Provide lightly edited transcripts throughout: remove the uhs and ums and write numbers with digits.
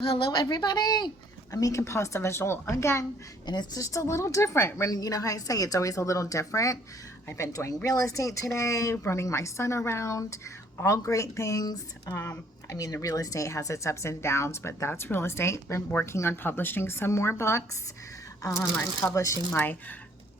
Hello everybody! I'm making pasta visual again, and it's just a little different. When you know how I say it's always a little different. I've been doing real estate today, running my son around, all great things. I mean, the real estate has its ups and downs, but that's real estate. I'm working on publishing some more books. I'm publishing my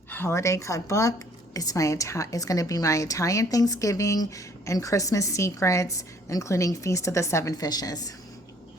holiday cookbook. It's going to be my Italian Thanksgiving and Christmas secrets, including Feast of the Seven Fishes.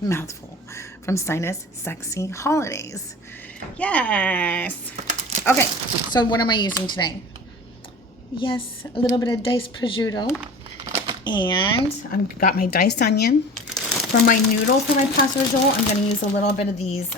Mouthful. From Sinus Sexy Holidays. Yes. Okay, so what am I using today? Yes, a little bit of diced prosciutto. And I've got my diced onion. For my noodle, for my pasta visual, I'm going to use a little bit of these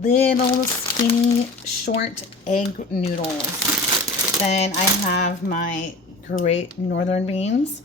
little skinny short egg noodles. Then I have my great northern beans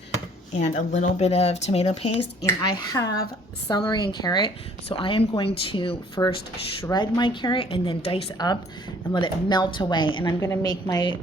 and a little bit of tomato paste, and I have celery and carrot, so I am going to first shred my carrot and then dice up and let it melt away, and I'm going to make my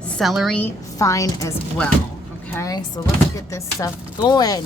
celery fine as well. Okay, so let's get this stuff going.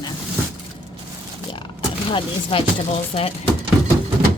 Yeah, I've had these vegetables that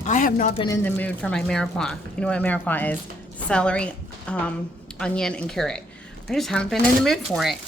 I have not been in the mood for my mirepoix. You know what mirepoix is? Celery, onion, and carrot. I just haven't been in the mood for it.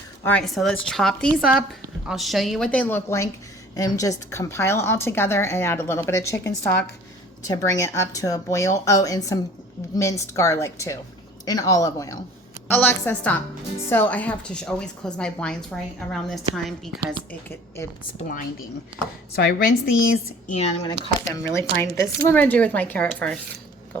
All right, so let's chop these up. I'll show you what they look like and just compile it all together and add a little bit of chicken stock to bring it up to a boil. Oh, and some minced garlic too, in olive oil. Alexa, stop. So I have to always close my blinds right around this time because it's blinding. So I rinse these and I'm gonna cut them really fine. This is what I'm gonna do with my carrot first. Go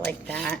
like that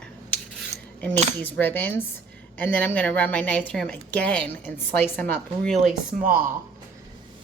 and make these ribbons. And then I'm going to run my knife through them again and slice them up really small.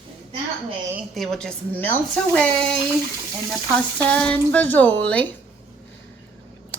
And that way, they will just melt away in the pasta and fagioli.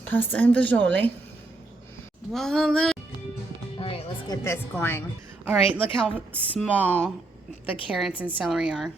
Pasta and fagioli. Voila. All right, let's get this going. All right, look how small the carrots and celery are.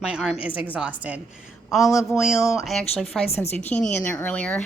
My arm is exhausted. Olive oil. I actually fried some zucchini in there earlier.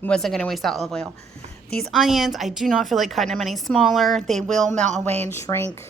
Wasn't going to waste that olive oil. These onions, I do not feel like cutting them any smaller. They will melt away and shrink.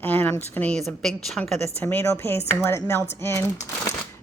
And I'm just going to use a big chunk of this tomato paste and let it melt in.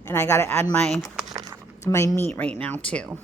And I got to add my meat right now too.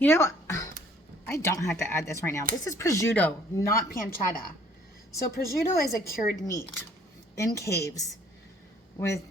You know what? I don't have to add this right now. This is prosciutto, not pancetta. So prosciutto is a cured meat in caves with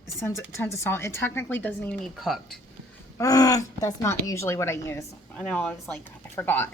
tons of salt. It technically doesn't even need cooked. That's not usually what I use. I know, I was like, I forgot.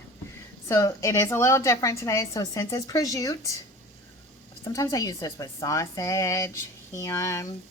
So it is a little different today. So since it's prosciutto, sometimes I use this with sausage, ham,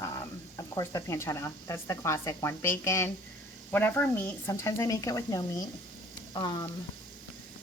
of course the pancetta. That's the classic one. Bacon, whatever meat. Sometimes I make it with no meat.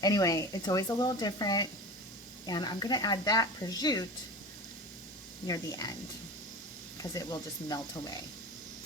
Anyway, it's always a little different. And I'm going to add that prosciutto near the end because it will just melt away.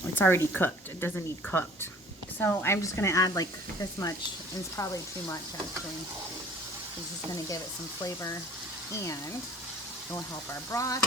It's already cooked. It doesn't need cooked. So I'm just going to add like this much. It's probably too much actually. This is going to give it some flavor and it will help our broth.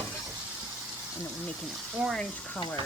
And it will make an orange color.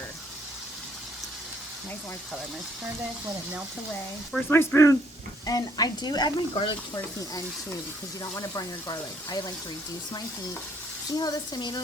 Nice orange color. I'm going to stir this, let it melt away. Where's my spoon? And I do add my garlic towards the end too because you don't want to burn your garlic. I like to reduce my heat. See how this tomato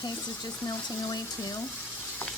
paste is just melting away too?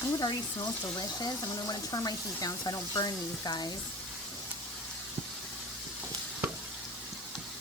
Oh, it already smells delicious. I'm going to want to turn my heat down so I don't burn these guys.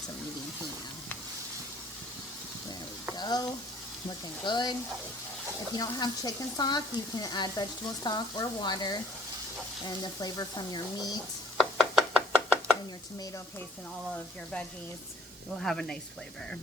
Some medium heat now. There we go. Looking good. If you don't have chicken stock, you can add vegetable stock or water. And the flavor from your meat and your tomato paste and all of your veggies will have a nice flavor.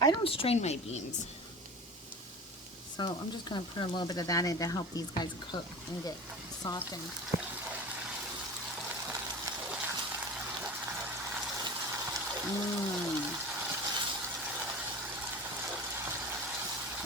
I don't strain my beans. So I'm just going to put a little bit of that in to help these guys cook and get softened.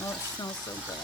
Oh, it smells so good.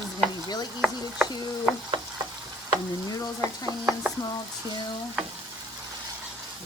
This is going to be really easy to chew. And the noodles are tiny and small too.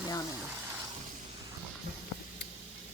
Yummy.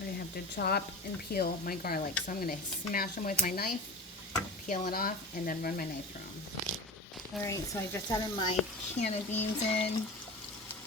I have to chop and peel my garlic. So I'm going to smash them with my knife, peel it off, and then run my knife through them. Alright, so I just added my can of beans in.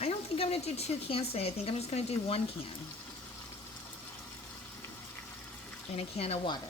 I don't think I'm going to do 2 cans today. I think I'm just going to do 1 can. And a can of water.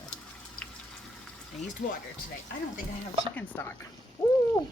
I used water today. I don't think I have chicken stock. Ooh,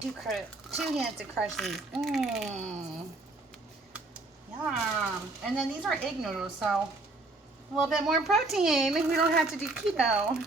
two hands to crush these. Mmm. Yum. And then these are egg noodles, so a little bit more protein. We don't have to do keto.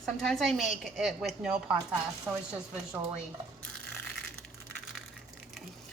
Sometimes I make it with no pasta, so it's just fagioli.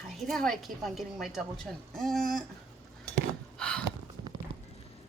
I hate how I keep on getting my double chin.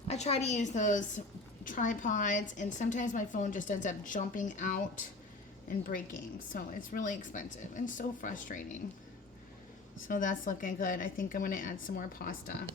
I try to use those tripods, and sometimes my phone just ends up jumping out and breaking, so it's really expensive and so frustrating. So that's looking good. I think I'm going to add some more pasta.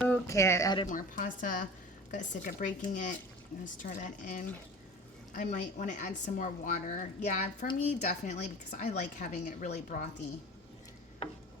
Okay, I added more pasta. Got sick of breaking it. I'm going to stir that in. I might want to add some more water. Yeah, for me, definitely, because I like having it really brothy.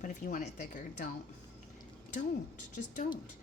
But if you want it thicker, don't. Just don't.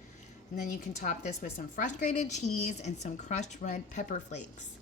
And then you can top this with some fresh grated cheese and some crushed red pepper flakes.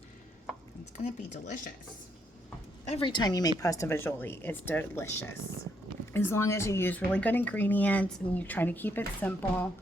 It's going to be delicious. Every time you make pasta fagioli, it's delicious. As long as you use really good ingredients and you try to keep it simple.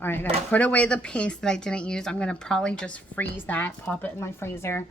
All right, I gotta put away the paste that I didn't use. I'm gonna probably just freeze that, pop it in my freezer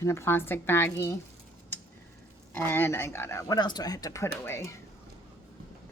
in a plastic baggie. And I gotta, what else do I have to put away?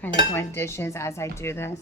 Kind of doing dishes as I do this.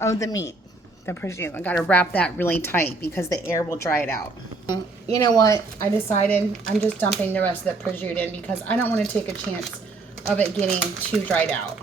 Oh, the meat, the prosciutto. I gotta wrap that really tight because the air will dry it out. You know what? I decided I'm just dumping the rest of the prosciutto in because I don't want to take a chance of it getting too dried out.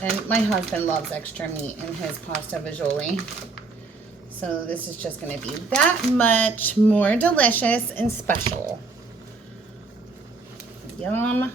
And my husband loves extra meat in his pasta fagioli. So this is just going to be that much more delicious and special. Yum.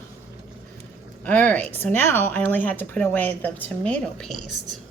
Alright, so now I only had to put away the tomato paste.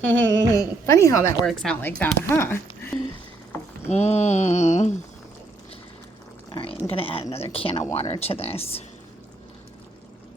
Funny how that works out like that, huh? Alright, I'm going to add another can of water to this.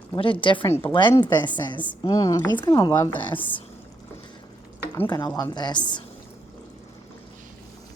What a different blend this is. He's going to love this. I'm going to love this.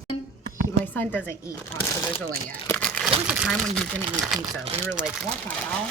My son doesn't eat pasta fagioli yet. There was a time when he didn't eat pizza. We were like, what the hell?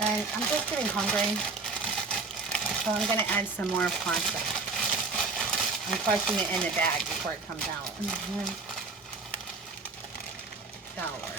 And I'm just getting hungry. So I'm going to add some more pasta. I'm crushing it in the bag before it comes out. That'll work.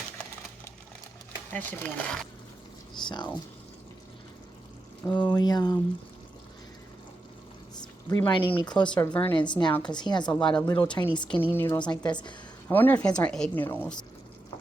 That should be enough. So, oh yum. It's reminding me closer of Vernon's now because he has a lot of little tiny skinny noodles like this. I wonder if his are egg noodles.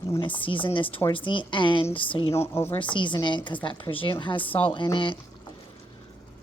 You want to season this towards the end so you don't over season it because that prosciutto has salt in it.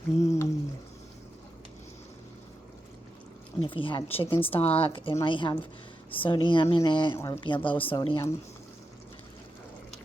And if you had chicken stock, it might have sodium in it or be a low sodium.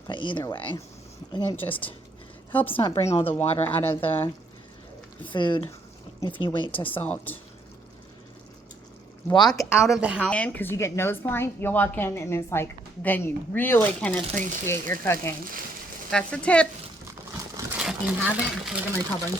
But either way, and it just helps not bring all the water out of the food if you wait to salt. Walk out of the house because you get nose blind. You'll walk in and it's like, then you really can appreciate your cooking. That's a tip. If you haven't, look at my cupboard.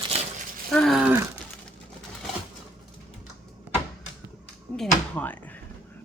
I'm getting hot.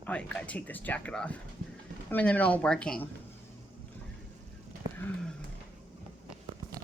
Oh, I gotta take this jacket off. I'm in the middle of working.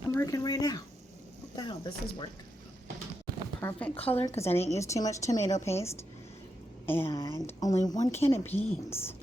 I'm working right now. What the hell? This is work. Perfect color because I didn't use too much tomato paste. And only 1 can of beans.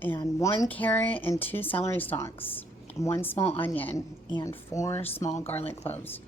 And 1 carrot and 2 celery stalks. 1 small onion and 4 small garlic cloves.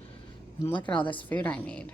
And look at all this food I made.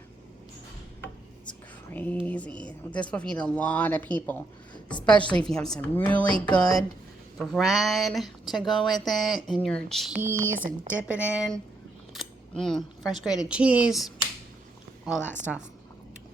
It's crazy. This will feed a lot of people. Especially if you have some really good bread to go with it and your cheese and dip it in. Fresh grated cheese, all that stuff.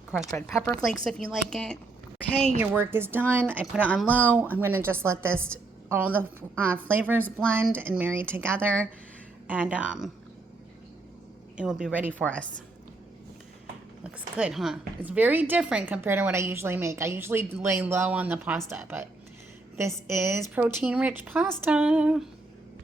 Crushed red pepper flakes if you like it. Okay, your work is done. I put it on low. I'm going to just let this, all the flavors blend and marry together, and it will be ready for us. Looks good, huh? It's very different compared to what I usually make. I usually lay low on the pasta, but this is protein-rich pasta.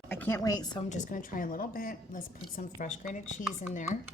I can't wait, so I'm just going to try a little bit. Let's put some fresh grated cheese in there.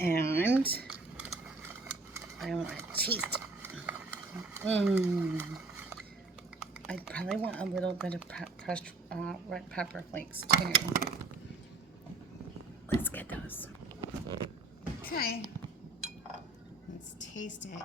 And I want to taste it. I probably want a little bit of crushed red pepper flakes, too. Let's get those. Okay. Let's taste it.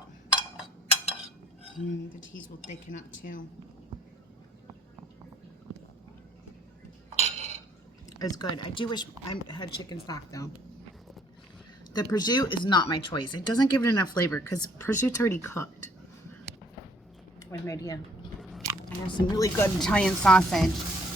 The cheese will thicken up too. It's good. I do wish I had chicken stock though. The prosciutto is not my choice. It doesn't give it enough flavor because prosciutto's already cooked. What an idea. I have some really good Italian sausage,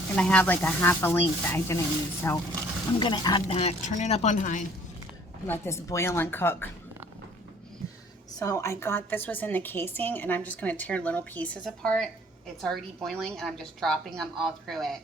and I have like a half a link that I didn't use, so I'm gonna add that, turn it up on high, and let this boil and cook. So I got, this was in the casing, and I'm just gonna tear little pieces apart. It's already boiling, and I'm just dropping them all through it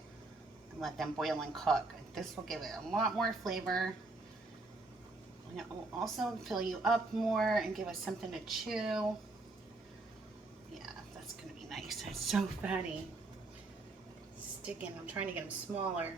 and let them boil and cook. This will give it a lot more flavor. And it will also fill you up more and give us something to chew. Yeah, that's gonna be nice. It's so fatty. Sticking, I'm trying to get them smaller.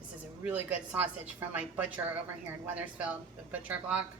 This is a really good sausage from my butcher over here in Weathersfield, the butcher block.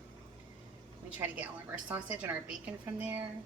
We try to get all of our sausage and our bacon from there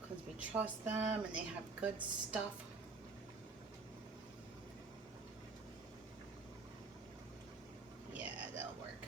because we trust them and they have good stuff. Yeah, that'll work.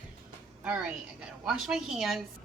All right, I gotta wash my hands.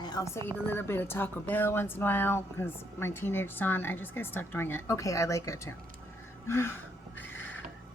I also eat a little bit of Taco Bell once in a while because my teenage son, I just get stuck doing it. Okay, I like it too.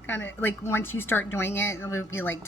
Kind of like once you start doing it, it'll be like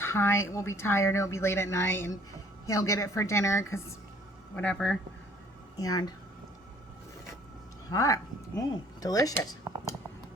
we'll be tired, it'll be late at night, and he'll get it for dinner because whatever. And hot, delicious.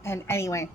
And anyway,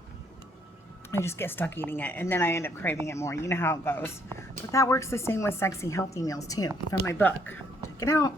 I just get stuck eating it, and then I end up craving it more. You know how it goes. But that works the same with sexy healthy meals too, from my book. Check it out,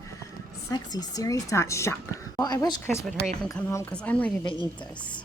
sexyseries.shop. Well, I wish Chris would hurry up and come home because I'm ready to eat this.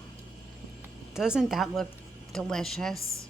Doesn't that look delicious?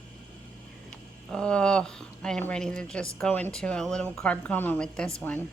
Oh, I am ready to just go into a little carb coma with this one.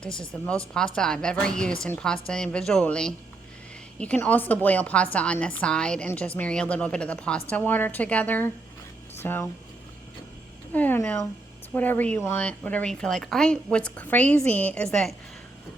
This is the most pasta I've ever used in pasta and fagioli. You can also boil pasta on the side and just marry a little bit of the pasta water together. So, I don't know. It's whatever you want, whatever you feel like. What's crazy is that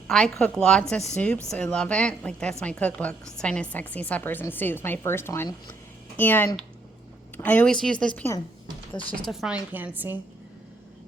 I cook lots of soups. I love it. Like, that's my cookbook, Sinus Sexy Suppers and Soups, my first one. And I always use this pan. That's just a frying pan, see?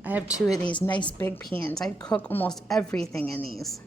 I have 2 of these nice big pans. I cook almost everything in these.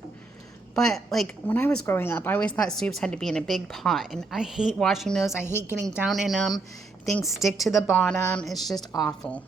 But, like, when I was growing up, I always thought soups had to be in a big pot. And I hate washing those. I hate getting down in them. Things stick to the bottom. It's just awful.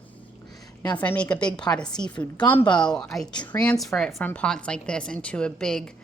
Now, if I make a big pot of seafood gumbo, I transfer it from pots like this into a big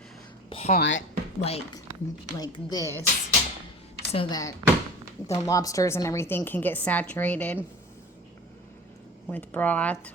pot like this so that the lobsters and everything can get saturated with broth.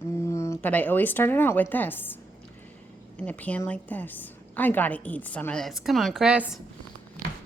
But I always started out with this, in a pan like this. I gotta eat some of this. Come on, Chris.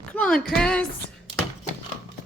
Come on, Chris.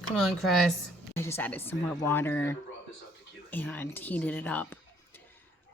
Come on, Chris. I just added some more water and heated it up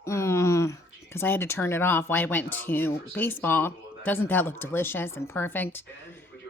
because I had to turn it off while I went to baseball. Doesn't that look delicious and perfect?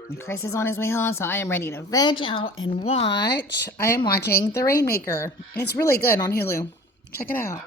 And Chris is on his way home, so I am ready to veg out and watch. I am watching The Rainmaker. It's really good on Hulu. Check it out.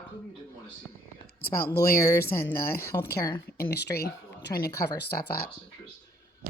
It's about lawyers and the healthcare industry trying to cover stuff up.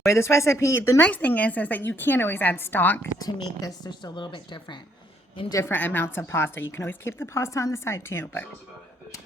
This recipe, the nice thing is that you can always add stock to make this just a little bit different. In different amounts of pasta. You can always keep the pasta on the side too, but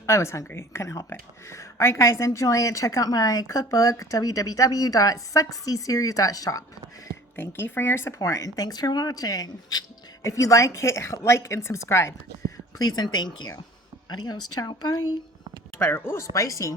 I was hungry. Couldn't help it. All right, guys, enjoy it. Check out my cookbook, www.sexyseries.shop. Thank you for your support, and thanks for watching. If you like, hit like and subscribe. Please and thank you. Adios, ciao, bye. Better. Ooh, spicy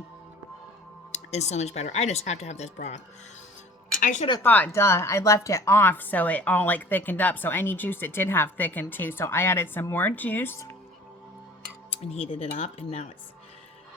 is so much better. I just have to have this broth. I should have thought, duh, I left it off so it all like thickened up. So any juice it did have thickened too. So I added some more juice and heated it up. And now it's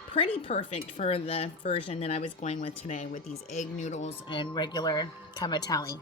pretty perfect for the version that I was going with today with these egg noodles and regular cavatelli.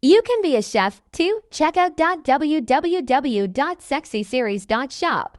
You can be a chef too. Check out www.sexyseries.shop.